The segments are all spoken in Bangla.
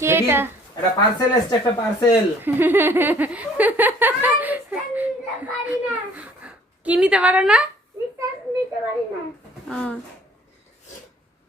কে এটা? এটা পার্সেল এসছে, একটা পার্সেল। কি নিতে পারো না?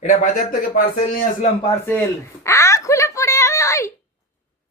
এটা বাজার থেকে পার্সেল নিয়ে আসলাম, পার্সেল। খুলে পড়ে যাবে ওই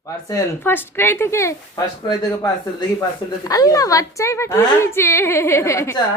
পার্সেল ফার্স্ট ক্রাই থেকে। ফার্স্ট ক্রাই থেকে পার্সেল। দেখি পার্সেলটা কি আল্লাহ, আছে। বাচ্চাই পাঠিয়ে দিয়েছে। এটা বাচ্চা।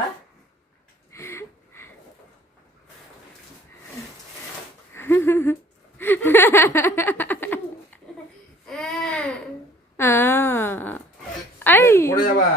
এই পড়ে যাবা।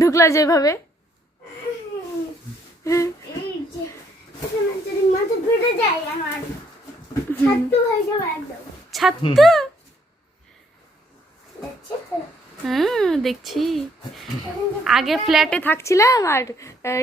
ঢুকলা যেভাবে। ছাত্তু। দেখছি। আগে ফ্ল্যাটে থাকছিলাম আর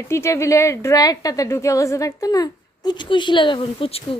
টি টেবিলের ড্রয়ারটাতে ঢুকে বসে থাকতো না, পুচকু ছিল যখন, পুচকু।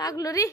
লাগলো রে।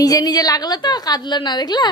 নিজে নিজে লাগলো তো, কাঁদলো না, দেখলা?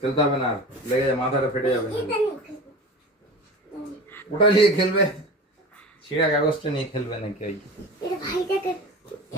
খেলতে হবে না, আর লেগে যাবে, মাথাটা ফেটে যাবে। ওটা নিয়ে খেলবে, ছিঁড়া কাগজটা নিয়ে খেলবে নাকি? ওই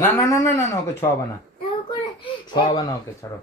না না না না না না, ওকে ছোঁয়াবা না, ছোঁয়াবা না ওকে, ছাড়ো।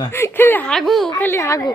না, খালি হাগু, খালি হাগু।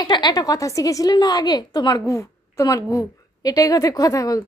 একটা একটা কথা শিখেছিলে না আগে, তোমার গু, তোমার গু, এটাই কথা কথা বল।